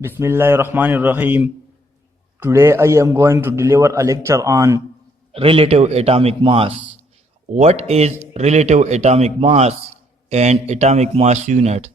Bismillahirrahmanirrahim. Today I am going to deliver a lecture on relative atomic mass. What is relative atomic mass and atomic mass unit?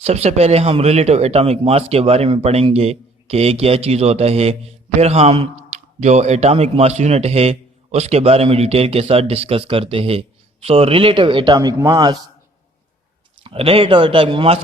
सबसे पहले हम relative atomic mass के बारे में पढ़ेंगे कि ये क्या चीज़ होता है। फिर हम जो एटॉमिक मास यूनिट है उसके बारे में डिटेल के साथ डिस्कस करते हैं। सो रिलेटिव एटॉमिक मास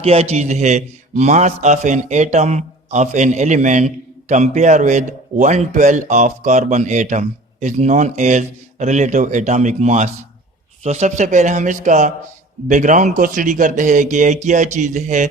क्या चीज़ है? Mass of an atom of an element compared with 1/12 of carbon atom is known as relative atomic mass. So सबसे पहले हम इसका बैकग्राउंड को स्टडी करते हैं कि यह क्या चीज़ है।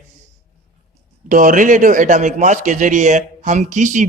तो रिलेटिव एटॉमिक मास के ज़रिए हम किसी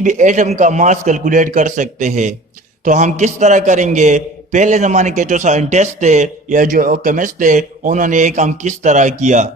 भी एटम का मास कैलकुलेट कर सकते हैं। तो हम किस तरह करेंगे? पहले ज़माने के जो साइंटिस्ट थे या जो केमिस्ट थे उन्होंने ये काम किस तरह किया।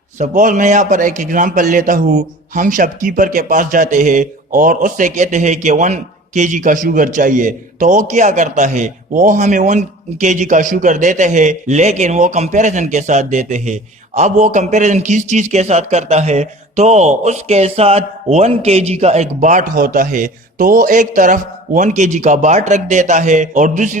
सपोज मैं यहाँ पर एक एग्जांपल लेता हूँ। हम शॉपकीपर के पास जाते हैं और उससे कहते हैं कि 1 kg का शुगर चाहिए, तो वो क्या करता है? वो हमें 1 kg का शुगर देते हैं, लेकिन वो कंपैरिजन के साथ देते हैं। अब वो कंपैरिजन किस चीज़ के साथ करता है? तो उसके साथ 1 kg का एक बाट होता है, तो वो एक तरफ 1 kg का बाट रख देता है और दूसरी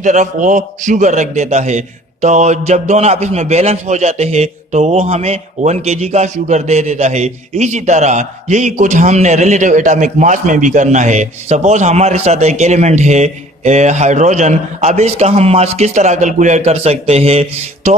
तरफ वो शुगर रख देता है। तो जब दोनों आपस में बैलेंस हो जाते हैं तो वो हमें 1 kg का शुगर दे देता है। इसी तरह यही कुछ हमने रिलेटिव एटॉमिक मास में भी करना है। सपोज हमारे साथ एक एलिमेंट है हाइड्रोजन। अब इसका हम मास किस तरह कैलकुलेट कर सकते हैं? तो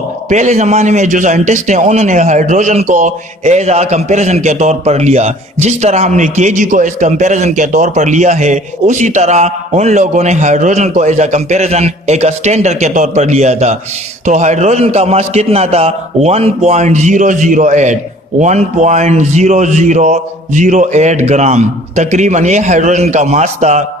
पहले ज़माने में जो साइंटिस्ट हैं उन्होंने हाइड्रोजन को एज आ कंपैरिजन के तौर पर लिया। जिस तरह हमने केजी को इस कंपैरिजन के तौर पर लिया है, उसी तरह उन लोगों ने हाइड्रोजन को एज आ कंपैरिजन एक स्टैंडर्ड के तौर पर लिया था। तो हाइड्रोजन का मास कितना था? 1.0008 ग्राम तकरीबन ये हाइड्रोजन का मास था।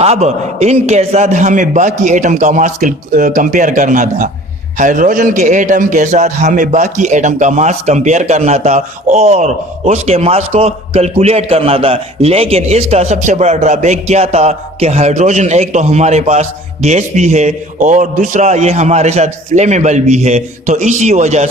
अब इनके साथ हमें बाकी एटम का मास कंपेयर करना था। हाइड्रोजन के एटम के साथ हमें बाकी एटम का मास कंपेयर करना था और उसके मास को कैलकुलेट करना था। लेकिन इसका सबसे बड़ा ड्रॉबैक क्या था कि हाइड्रोजन एक तो हमारे पास गैस भी है और दूसरा ये हमारे साथ फ्लेमेबल भी है। तो इसी वजह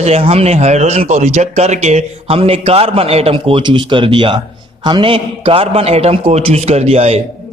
से हमने हाइड्रोजन को रिजेक्ट करके हमने कार्बन एटम को चूज कर दिया। है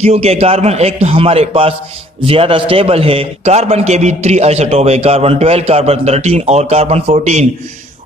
क्योंकि कार्बन एक तो हमारे पास ज्यादा स्टेबल है। कार्बन के भी 3 आइसोटोप है, कार्बन 12, कार्बन 13 और कार्बन 14।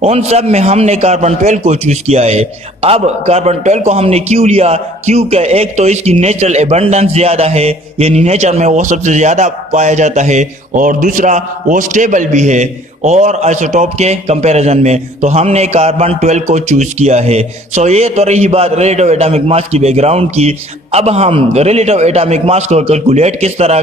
उन सब में हमने कार्बन 12 को चूज किया है। अब कार्बन 12 को हमने क्यों लिया? क्योंकि एक तो इसकी नेचुरल एबंडेंस ज्यादा है, यानी नेचर में वो सबसे ज्यादा पाया जाता है, और दूसरा वो स्टेबल भी है और आइसोटोप के कंपैरिजन में। तो हमने कार्बन 12 को चूज किया है। सो ये तो रही बात रिलेटिव एटॉमिक मास की बैकग्राउंड की। अब हम रिलेटिव एटॉमिक मास को कैलकुलेट किस तरह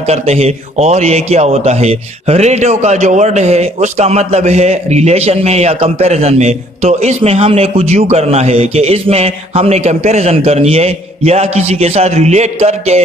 करते हैं और ये क्या होता है। रिलेटिव का जो वर्ड है उसका मतलब है रिलेशन में या कंपैरिजन में। तो इसमें हमने कुछ यूं करना है कि इसमें हमने कंपैरिजन करनी है या किसी के साथ रिलेट करके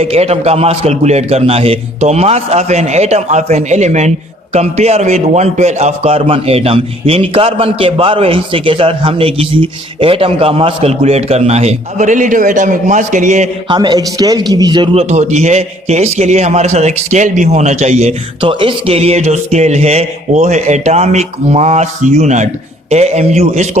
एक एटम का मास कैलकुलेट करना है। तो mass of an atom of an element compare with 1/12 of carbon atom, यानी कार्बन के 12वें हिस्से के साथ हमने किसी एटम का मास कैलकुलेट करना है। अब रिलेटिव एटॉमिक मास के लिए हमें एक स्केल की भी ज़रूरत होती है कि इसके लिए हमारे साथ एक स्केल भी होना चाहिए। तो इसके लिए जो स्केल है वो है एटॉमिक मास यूनिट, AMU। इसको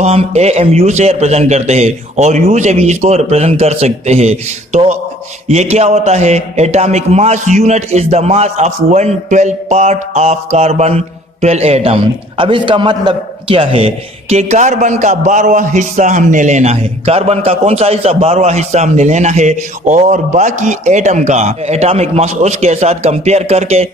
हम AMU से रिप्रेजेंट करते हैं और U से भी इसको रिप्रेजेंट कर सकते हैं। तो ये क्या होता है? Atomic mass unit is the mass of 1/12 part of carbon 12 atom. अब इसका मतलब क्या है कि कार्बन का 12वां हिस्सा हमने लेना है। कार्बन का कौन सा हिस्सा? 12वां हिस्सा हमने लेना है और बाकी एटम का एटॉमिक मास उसके साथ कंपेयर करके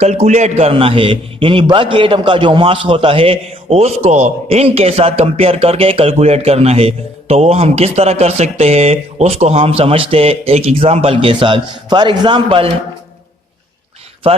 कैलकुलेट करना है। यानी बाकी एटम का जो मास होता है उसको इनके साथ कंपेयर करके कैलकुलेट करना है। तो वो हम किस तरह कर सकते हैं उसको हम समझते हैं एक एग्जांपल के साथ। फॉर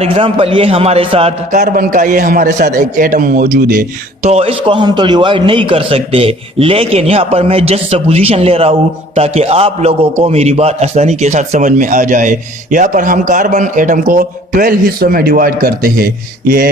एग्जाम्पल ये हमारे साथ कार्बन का ये हमारे साथ एक एटम मौजूद है। तो इसको हम तो डिवाइड नहीं कर सकते, लेकिन यहाँ पर मैं जस्ट सपोजिशन ले रहा हूँ ताकि आप लोगों को मेरी बात आसानी के साथ समझ में आ जाए। यहाँ पर हम कार्बन एटम को 12 हिस्सों में डिवाइड करते हैं। ये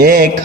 एक,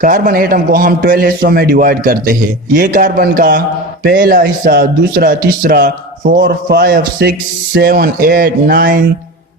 कार्बन एटम को हम 12 हिस्सों में डिवाइड करते हैं। ये कार्बन का पहला हिस्सा, दूसरा, तीसरा, 4, 5, 6, 7, 8, 9,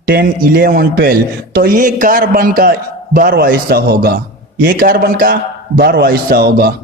10, 11, 12। तो ये कार्बन का 12वां हिस्सा होगा, ये कार्बन का 12वां हिस्सा होगा।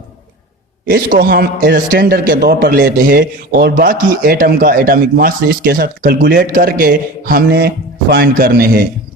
इसको हम एज स्टैंडर्ड के तौर पर लेते हैं और बाकी एटम का एटॉमिक मास से इसके साथ कैलकुलेट करके हमने फाइंड करने हैं।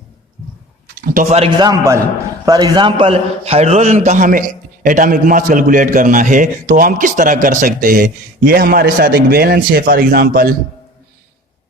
तो फॉर एग्जांपल हाइड्रोजन का हमें एटॉमिक मास कैलकुलेट करना है तो हम किस तरह कर सकते हैं। ये हमारे साथ एक बैलेंस है, फॉर एग्जांपल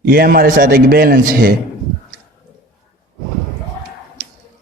ये हमारे साथ एक बैलेंस है।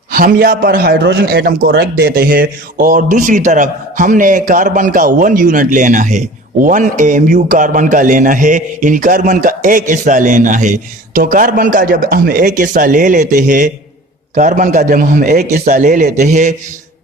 हम यहाँ पर हाइड्रोजन एटम को रख देते हैं और दूसरी तरफ हमने कार्बन का 1 यूनिट लेना है, 1 AMU कार्बन का लेना है, यानी कार्बन का एक हिस्सा लेना है। तो कार्बन का जब हम एक हिस्सा ले लेते हैं,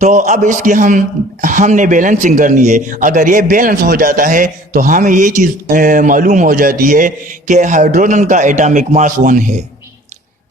तो अब इसकी हमने बैलेंसिंग करनी है। अगर ये बैलेंस हो जाता है तो हमें ये चीज़ मालूम हो जाती है कि हाइड्रोजन का एटॉमिक मास 1 है।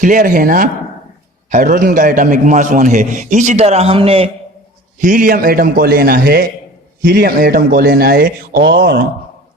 क्लियर है ना, हाइड्रोजन का एटॉमिक मास 1 है। इसी तरह हमने हीलियम एटम को लेना है और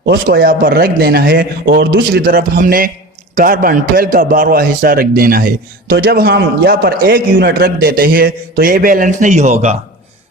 उसको यहाँ पर रख देना है और दूसरी तरफ हमने कार्बन 12 का 12वां हिस्सा रख देना है। तो जब हम यहाँ पर 1 यूनिट रख देते हैं तो ये बैलेंस नहीं होगा।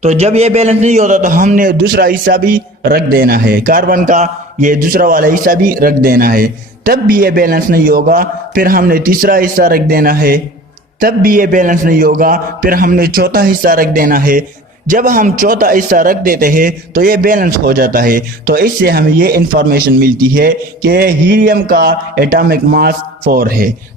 तो जब ये बैलेंस नहीं होता तो हमने दूसरा हिस्सा भी रख देना है, कार्बन का ये दूसरा वाला हिस्सा भी रख देना है, तब भी ये बैलेंस नहीं होगा। फिर हमने तीसरा हिस्सा रख देना है, तब भी ये बैलेंस नहीं होगा। फिर हमने चौथा हिस्सा रख देना है। जब हम चौथा हिस्सा रख देते हैं तो ये बैलेंस हो जाता है। तो इससे हमें ये इंफॉर्मेशन मिलती है कि हीलियम का एटॉमिक मास 4 है,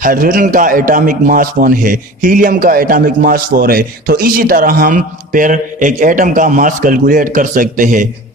हाइड्रोजन का एटॉमिक मास 1 है, हीलियम का एटॉमिक मास 4 है। तो इसी तरह हम फिर एक एटम का मास कैलकुलेट कर सकते हैं।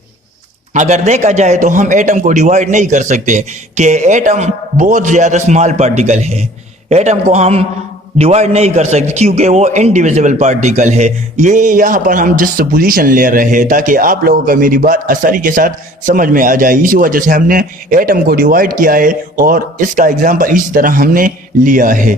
अगर देखा जाए तो हम एटम को डिवाइड नहीं कर सकते कि एटम बहुत ज़्यादा स्मॉल पार्टिकल है, एटम को हम डिवाइड नहीं कर सकते क्योंकि वो इनडिविजिबल पार्टिकल है। ये यहाँ पर हम जिस पोजीशन ले रहे हैं ताकि आप लोगों को मेरी बात आसानी के साथ समझ में आ जाए, इसी वजह से हमने एटम को डिवाइड किया है और इसका एग्जांपल इसी तरह हमने लिया है।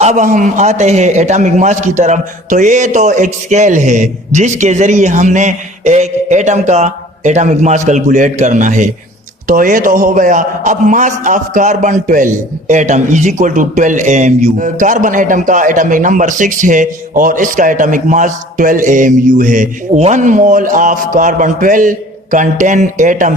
अब हम आते हैं एटॉमिक मास की तरफ। तो ये तो एक स्केल है जिसके जरिए हमने एक एटम का एटॉमिक मास कैलकुलेट करना है। तो ये तो हो गया। अब mass of carbon 12 atom is equal to 12 AMU। Carbon atom का एटॉमिक नंबर 6 है और इसका एटॉमिक मास 12 AMU है। 1 mole of carbon 12 contain atom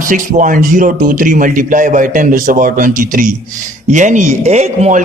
6.023 multiply by 10⁻23, यानी एक मोल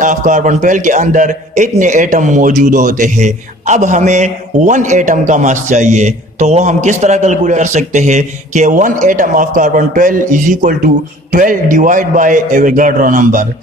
ऑफ कार्बन 12 के अंदर इतने एटम मौजूद होते हैं। अब हमें 1 एटम का मास चाहिए, तो वो हम किस तरह कैलकुलेट कर सकते हैं कि 1 atom of carbon 12 is equal to 12 divide by Avogadro number.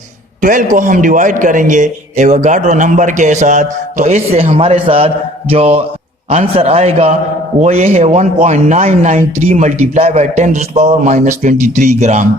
12 को हम डिवाइड करेंगे एवोगाड्रो नंबर के साथ, तो इससे हमारे साथ जो आंसर आएगा वो ये है 1.993 मल्टीप्लाई बाई 10⁻⁻23 ग्राम।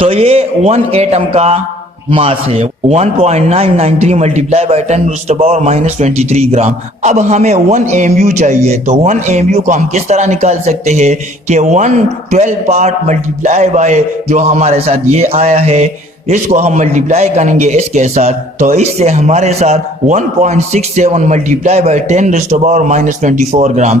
तो ये 1 एटम का मास है, 1.993 मल्टीप्लाई बाई 10⁻⁻23 ग्राम। अब हमें 1 AMU चाहिए, तो 1 AMU को हम किस तरह निकाल सकते हैं कि 1/12 पार्ट मल्टीप्लाई बाय जो हमारे साथ ये आया है इसको हम मल्टीप्लाई करेंगे इसके साथ, तो इससे हमारे साथ 1.67 मल्टीप्लाई बाई 10⁻⁻24 ग्राम।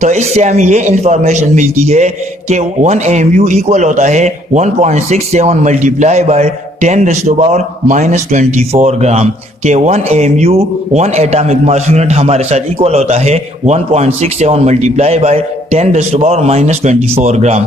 तो इससे हमें ये इंफॉर्मेशन मिलती है कि 1 AMU इक्वल होता है 1.67 मल्टीप्लाई बाई 10⁻⁻24 ग्राम के 1 AMU 1 एटॉमिक मास यूनिट हमारे साथ इक्वल होता है 1.67 मल्टीप्लाई बाई 10⁻⁻24 ग्राम।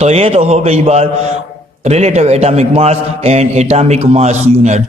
तो ये तो हो गई बात relative atomic mass and atomic mass unit.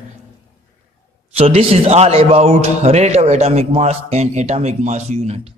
So this is all about relative atomic mass and atomic mass unit.